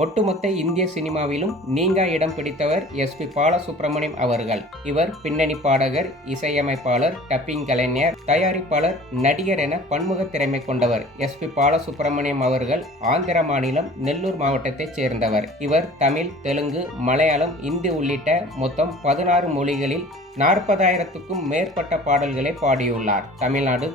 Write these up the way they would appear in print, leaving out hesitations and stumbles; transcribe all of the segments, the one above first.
ஒட்டுமொத்த இந்திய சினிமாவிலும் நீங்கா இடம் பிடித்தவர் எஸ்.பி. பாலசுப்ரமணியம் அவர்கள். இவர் பின்னணி பாடகர், இசையமைப்பாளர், டப்பிங் கலைஞர், தயாரிப்பாளர், நடிகர் என பன்முக திறமை கொண்டவர். எஸ்.பி. பாலசுப்ரமணியம் அவர்கள் ஆந்திர மாநிலம் நெல்லூர் மாவட்டத்தைச் சேர்ந்தவர். இவர் தமிழ், தெலுங்கு, மலையாளம், இந்தி உள்ளிட்ட மொத்தம் 16 மொழிகளில் 40,000க்கும் மேற்பட்ட பாடல்களை பாடியுள்ளார். தமிழ்நாடு,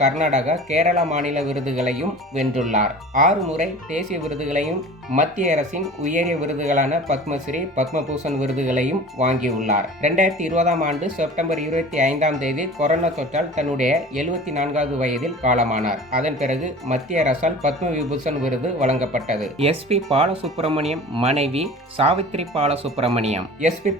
கர்நாடகா, கேரளா மாநில விருதுகளையும் வென்றுள்ளார். 6 முறை தேசிய விருதுகளையும், மத்திய அரசின் உயரிய விருதுகளான பத்மஸ்ரீ, பத்மபூஷன் விருதுகளையும் வாங்கியுள்ளார். 2020ஆம் ஆண்டு செப்டம்பர் 25ஆம் தேதி கொரோனா தொற்றால் தன்னுடைய 74வது வயதில் காலமானார். அதன் பிறகு மத்திய அரசால் பத்ம விபூஷன் விருது வழங்கப்பட்டது. எஸ்.பி. பாலசுப்ரமணியம் மனைவி சாவித்ரி பாலசுப்ரமணியம். எஸ்.பி.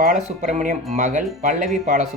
பாலசுப்ரமணியம் மகள் பல்லவி பாலசுப்ரமணியம்.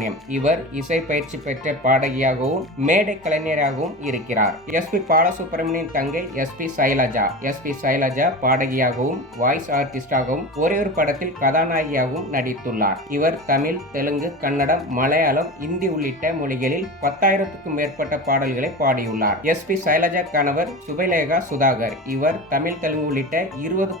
இவர் இசை பயிற்சி பெற்ற பாடகியாகவும் மேடை கலைஞராகவும் இருக்கிறார். எஸ்.பி. பாலசுப்ரமணியம் தங்கை எஸ்.பி. சைலஜா. எஸ்.பி. சைலஜா பாடகியாகவும் வாய்ஸ் ஆர்டிஸ்டாகவும் ஒரே ஒரு படத்தில் கதாநாயகியாகவும் நடித்துள்ளார். இவர் தமிழ், தெலுங்கு, கன்னடம், மலையாளம், இந்தி உள்ளிட்ட மொழிகளில் 10,000க்கும் மேற்பட்ட பாடல்களை பாடியுள்ளார். எஸ்.பி. சைலஜா கணவர் சுபலேகா சுதாகர். இவர் தமிழ், தெலுங்கு உள்ளிட்ட 20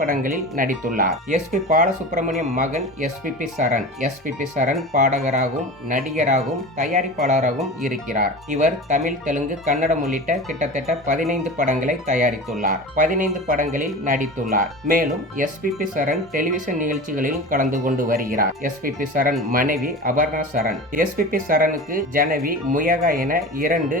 படங்களில் நடித்துள்ளார். எஸ்.பி. பாலசுப்ரமணியம் மகன் எஸ்.பி.பி. சரண். எஸ்.பி.பி. சரண் பாடகராகவும், நடிகராகவும், தயாரிப்பாளராகவும் இருக்கிறார். இவர் தமிழ், தெலுங்கு, கன்னடம் உள்ளிட்ட கிட்டத்தட்ட 15 படங்களை தயாரித்துள்ளார். 15 படங்களில் நடித்துள்ளார். மேலும் எஸ்.பி.பி. சரண் டெலிவிஷன் நிகழ்ச்சிகளிலும் கலந்து கொண்டு வருகிறார். எஸ்.பி.பி. சரண் மனைவி அபர்ணா சரண். எஸ்.பி.பி. சரணுக்கு ஜனவி, முயகா என 2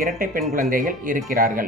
இரட்டை பெண் குழந்தைகள் இருக்கிறார்கள்.